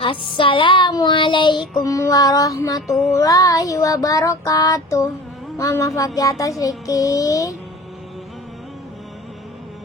Assalamualaikum warahmatullahi wabarakatuh. Mama Fakih atas Riki,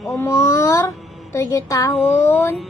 umur 7 tahun,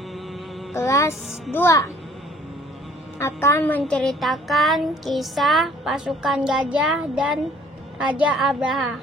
kelas 2, akan menceritakan kisah pasukan gajah dan Raja Abraha.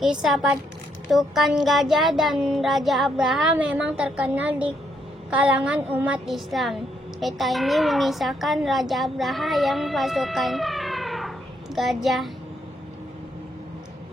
Kisah pasukan gajah dan Raja Abraha memang terkenal di kalangan umat Islam. Cerita ini mengisahkan Raja Abraha yang pasukan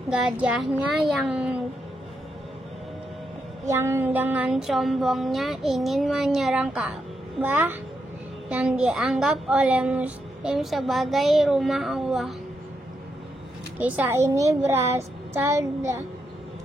gajahnya yang dengan sombongnya ingin menyerang Ka'bah yang dianggap oleh Muslim sebagai rumah Allah. Kisah ini berasal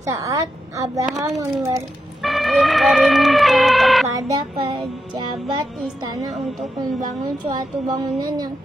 saat Abraha memberi perintah kepada pejabat istana untuk membangun suatu bangunan yang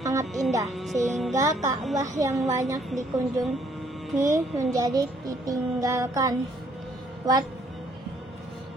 sangat indah, sehingga Ka'bah yang banyak dikunjungi menjadi ditinggalkan.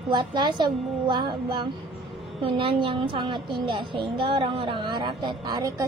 Buatlah sebuah bangunan yang sangat indah, sehingga orang-orang Arab tertarik ke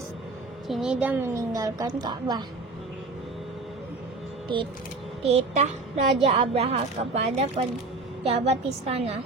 sini dan meninggalkan Ka'bah. Titah Raja Abraha kepada pejabat istana.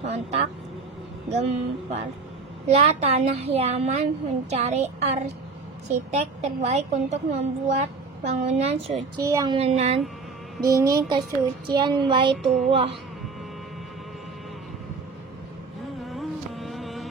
Sontak gemparlah tanah Yaman mencari arsitek terbaik untuk membuat bangunan suci yang menandingi kesucian Baitullah.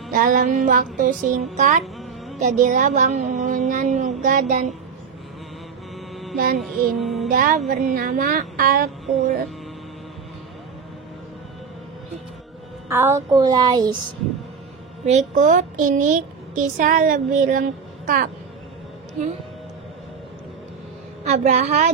Dalam waktu singkat, jadilah bangunan megah dan indah bernama Al-Qulais. Berikut ini kisah lebih lengkap. Abraha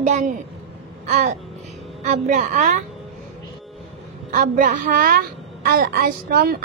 al-Ashram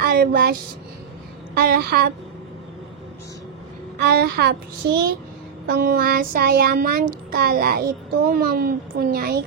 al-Habsyi, penguasa Yaman kala itu, mempunyai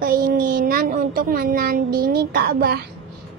keinginan untuk menandingi Ka'bah.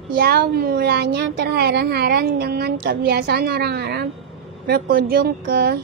Ia mulanya terheran-heran dengan kebiasaan orang-orang berkunjung ke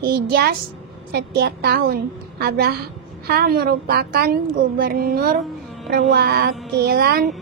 Hijaz setiap tahun. Abraha merupakan gubernur perwakilan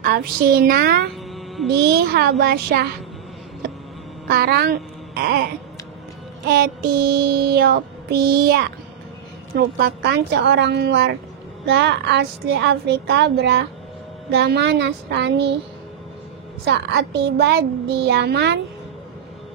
Absina di Habasyah, sekarang Ethiopia, merupakan seorang warga asli Afrika beragama Nasrani. Saat tiba di Yaman,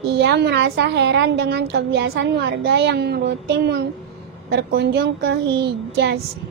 ia merasa heran dengan kebiasaan warga yang rutin berkunjung ke Hijaz.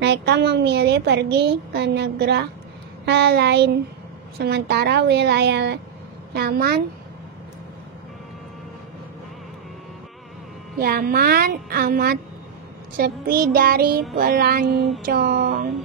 Mereka memilih pergi ke negara lain, sementara wilayah Yaman amat sepi dari pelancong.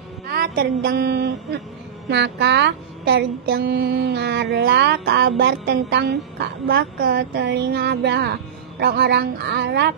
Maka terdengarlah kabar tentang Ka'bah ke telinga Abraha. Orang-orang Arab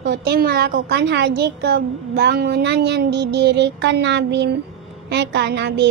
rutin melakukan haji ke bangunan yang didirikan Nabi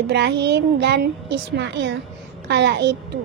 Ibrahim dan Ismail. Kala itu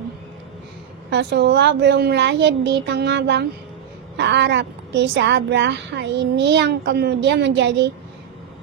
Rasulullah belum lahir di tengah bangsa Arab. Kisah Abraha ini yang kemudian menjadi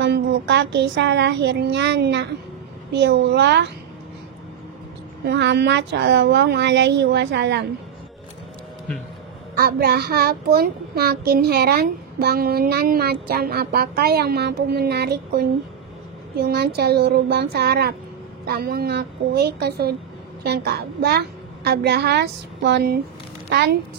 pembuka kisah lahirnya Nabiullah Muhammad SAW. Abraha pun makin heran, bangunan macam apakah yang mampu menarik kunjungan seluruh bangsa Arab. Tak mengakui kesucian Ka'bah, Abraha spontan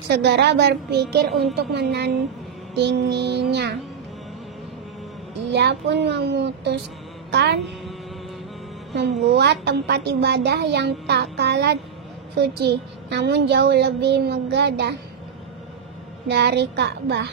segera berpikir untuk menandinginya. Ia pun memutuskan membuat tempat ibadah yang tak kalah suci, namun jauh lebih megah dari Ka'bah.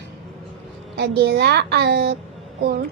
Jadilah Al-Qulais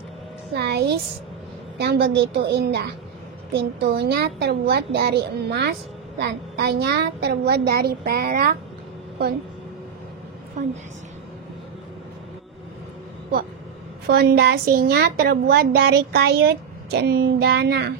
yang begitu indah. Pintunya terbuat dari emas, lantainya terbuat dari perak, Fondasinya terbuat dari kayu cendana.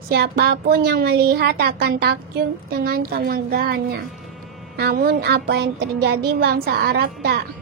Siapapun yang melihat akan takjub dengan kemegahannya. Namun apa yang terjadi, bangsa Arab tak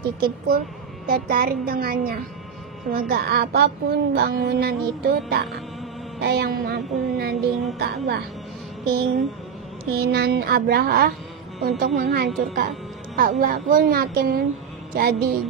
sedikit pun tertarik dengannya. Semegah apapun bangunan itu, tak ada yang mampu menandingi Ka'bah. Keinginan Abraha untuk menghancurkan Ka'bah pun makin jadi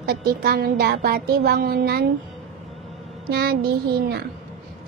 ketika mendapati bangunannya dihina.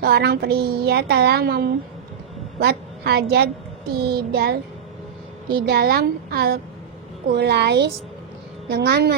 Seorang pria telah membuat hajat di dalam Al-Qulais dengan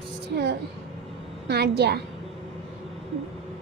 sengaja.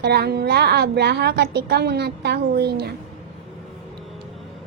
Geramlah Abraha ketika mengetahuinya.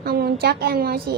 Memuncak emosi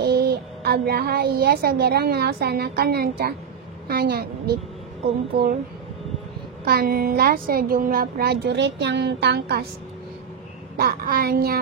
Abraha, ia segera melaksanakan rencananya. Dikumpulkanlah sejumlah prajurit yang tangkas. Tak hanya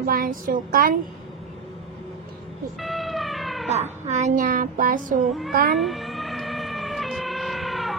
pasukan,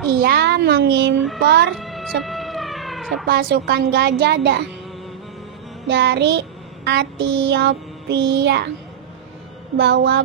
ia mengimpor sepasukan gajah dari Ethiopia. Bawa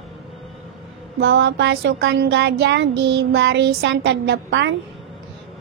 pasukan gajah di barisan terdepan.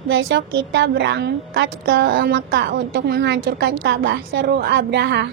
Besok kita berangkat ke Mekah untuk menghancurkan Ka'bah, seru Abraha.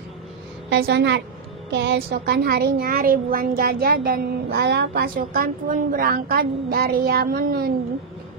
Keesokan harinya ribuan gajah dan bala pasukan pun berangkat dari Yaman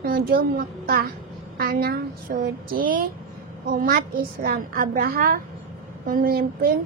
menuju Mekah, tanah suci umat Islam. Abraha memimpin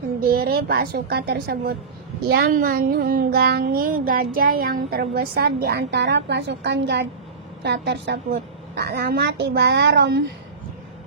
sendiri pasukan tersebut. Ia menunggangi gajah yang terbesar di antara pasukan gajah tersebut. Tak lama tibalah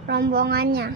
rombongannya.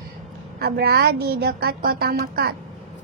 Abraha di dekat kota Mekah,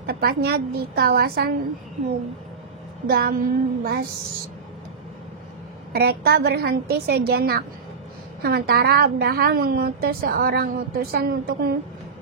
tepatnya di kawasan Mugambas. Mereka berhenti sejenak. Sementara Abraha mengutus seorang utusan untuk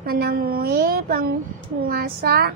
menemui penguasa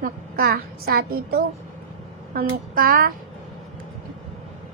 Mekah. Saat itu pemuka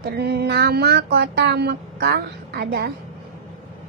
ternama kota Mekah adalah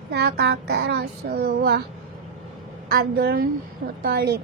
kakek Rasulullah, Abdul Muthalib.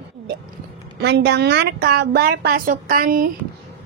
Mendengar kabar pasukan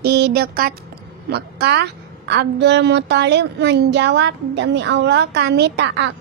di dekat Mekah, Abdul Muthalib menjawab, "Demi Allah, kami tak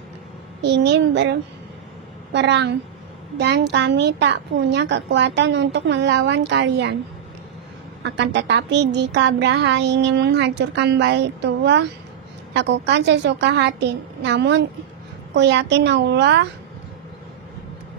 ingin berperang dan kami tak punya kekuatan untuk melawan kalian. Akan tetapi jika Abraha ingin menghancurkan Baitullah, lakukan sesuka hati. Namun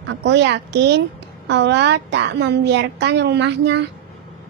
aku yakin Allah tak membiarkan rumahnya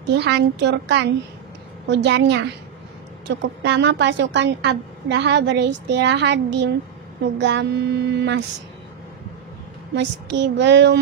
dihancurkan," ujarnya. Cukup lama pasukan Abraha beristirahat di Mugammas. Meski belum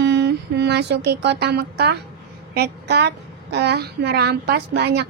memasuki kota Mekah, mereka telah merampas banyak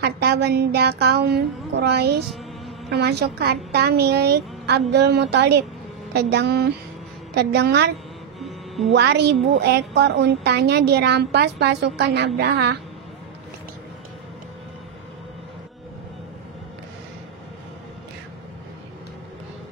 harta benda kaum Quraisy, termasuk harta milik Abdul Muthalib. Terdengar 2.000 ekor untanya dirampas pasukan Abraha.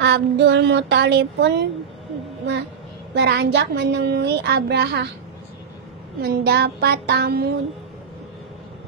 Abdul Muthalib pun beranjak menemui Abraha. Mendapat tamu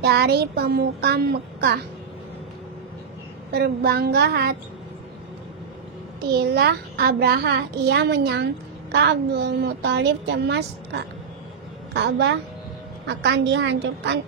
dari pemuka Mekah. Berbangga hatilah Abraha. Ia menyangka Abdul Muthalib cemas Ka'bah akan dihancurkan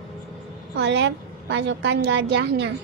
oleh pasukan gajahnya.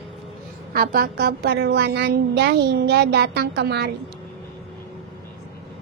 "Apa keperluan Anda hingga datang kemari?"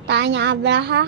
tanya Abraha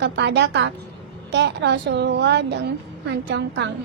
kepada kakek Rasulullah dengan congkak.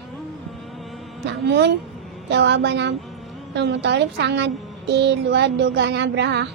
Namun jawaban Abdul Muthalib sangat di luar dugaan Abraha.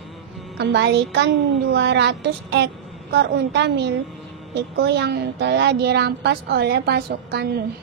"Kembalikan 200 ekor unta milikku yang telah dirampas oleh pasukanmu,"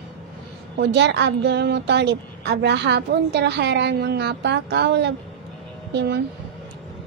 ujar Abdul Muthalib. Abraha pun terheran, "Mengapa kau lebih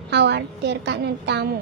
mengkhawatirkan untamu?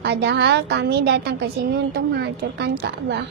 Padahal kami datang ke sini untuk menghancurkan Ka'bah.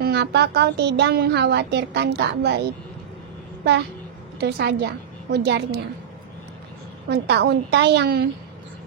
Mengapa kau tidak mengkhawatirkan Ka'bah itu tentu saja, ujarnya. Unta-unta yang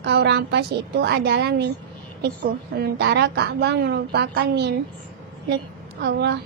kau rampas itu adalah milikku, sementara Ka'bah merupakan milik Allah.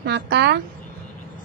Maka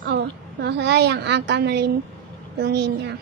Allah yang akan melindunginya.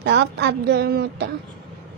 Jawab Abdul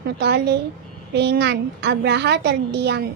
Muthalib ringan. Abraha terdiam,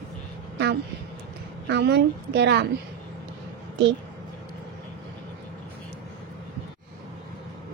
namun geram.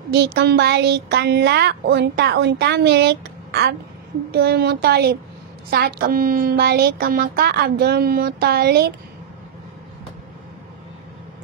Dikembalikanlah unta-unta milik Abdul Muthalib. Saat kembali ke Mekah, Abdul Muthalib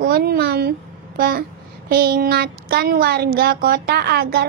pun memperingatkan warga kota agar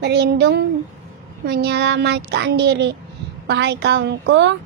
berlindung menyelamatkan diri. Wahai kaumku,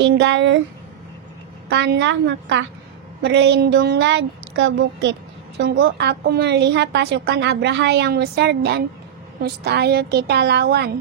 tinggalkanlah Mekah, berlindunglah ke bukit. Sungguh aku melihat pasukan Abraha yang besar dan mustahil kita lawan.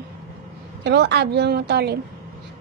Seru Abdul Muthalib.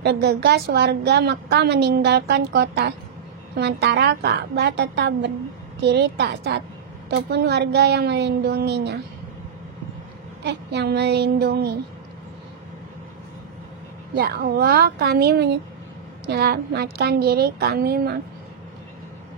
Bergegas warga Mekah meninggalkan kota, sementara Ka'bah tetap berdiri, tak satu pun warga yang melindungi. Ya Allah, kami menyelamatkan diri kami,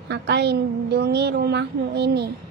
maka lindungi rumahmu ini.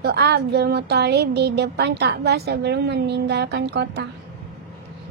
Doa Abdul Muthalib di depan Ka'bah sebelum meninggalkan kota.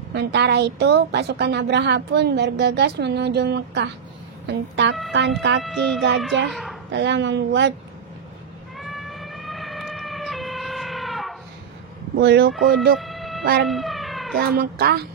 Sementara itu, pasukan Abraha pun bergegas menuju Mekah. Hentakan kaki gajah telah membuat bulu kuduk warga Mekah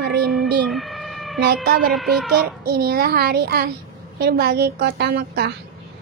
merinding. Mereka berpikir inilah hari akhir bagi kota Mekah.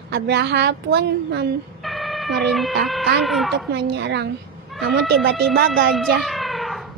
Abraha pun memerintahkan untuk menyerang. Namun tiba-tiba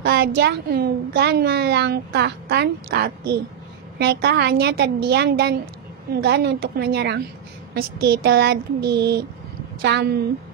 gajah enggan melangkahkan kaki. Mereka hanya terdiam dan enggan untuk menyerang. Meski telah dicambut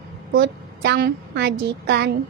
sang majikan,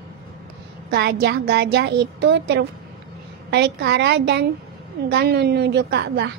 gajah-gajah itu terbalik arah dan enggan menuju Ka'bah.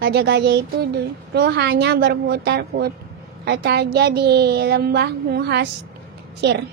Gajah-gajah itu justru hanya berputar-putar saja di lembah Muhasir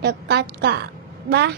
dekat Ka'bah.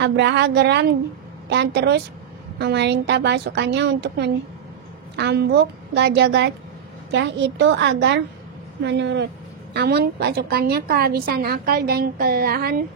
Abraha geram dan terus memerintah pasukannya untuk mencambuk gajah-gajah itu agar menurut. Namun pasukannya kehabisan akal dan kelelahan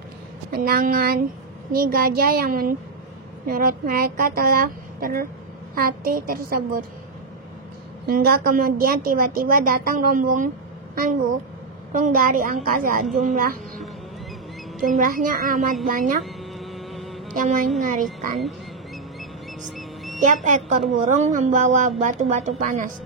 menangani gajah yang menurut mereka telah terlatih tersebut. Hingga kemudian tiba-tiba datang rombongan burung dari angkasa. Jumlahnya amat banyak yang mengerikan. Setiap ekor burung membawa batu-batu panas,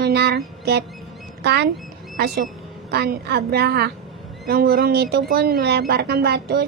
menargetkan pasukan Abraha. Burung-burung itu pun melemparkan batu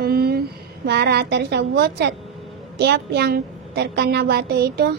membara tersebut. Setiap yang terkena batu itu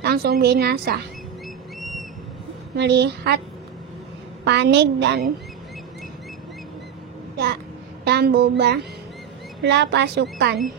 langsung binasa. Melihat panik dan bubarlah pasukan.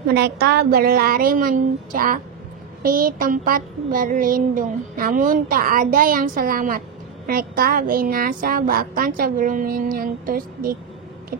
Mereka berlari mencari tempat berlindung, namun tak ada yang selamat. Mereka binasa, bahkan sebelum menyentuh sedikit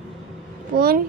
pun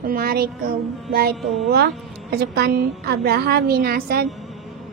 kemari ke Baitullah. Pasukan Abraha binasa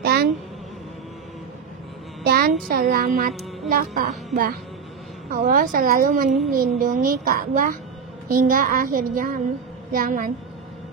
dan selamatlah Ka'bah. Allah selalu melindungi Ka'bah hingga akhir zaman.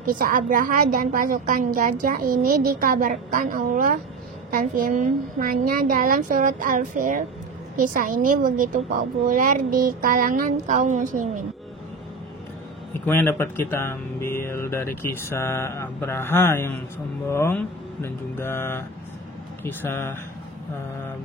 Kisah Abraha dan pasukan gajah ini dikabarkan Allah dan firman-Nya dalam surat Al-Fil. Kisah ini begitu populer di kalangan kaum muslimin. Hikmah yang dapat kita ambil dari kisah Abraha yang sombong dan juga kisah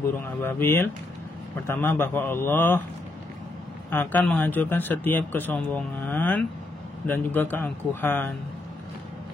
burung ababil. Pertama, bahwa Allah akan menghancurkan setiap kesombongan dan juga keangkuhan.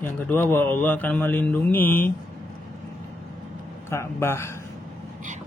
Yang kedua, bahwa Allah akan melindungi Ka'bah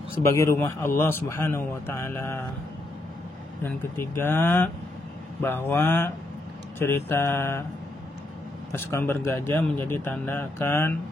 sebagai rumah Allah Subhanahu wa taala. Dan ketiga, bahwa cerita pasukan bergajah menjadi tanda akan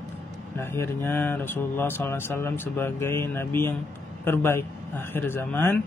lahirnya Rasulullah SAW sebagai nabi yang terbaik akhir zaman,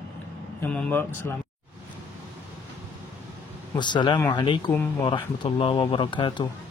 yang membawa keselamatan. Wassalamualaikum warahmatullahi wabarakatuh.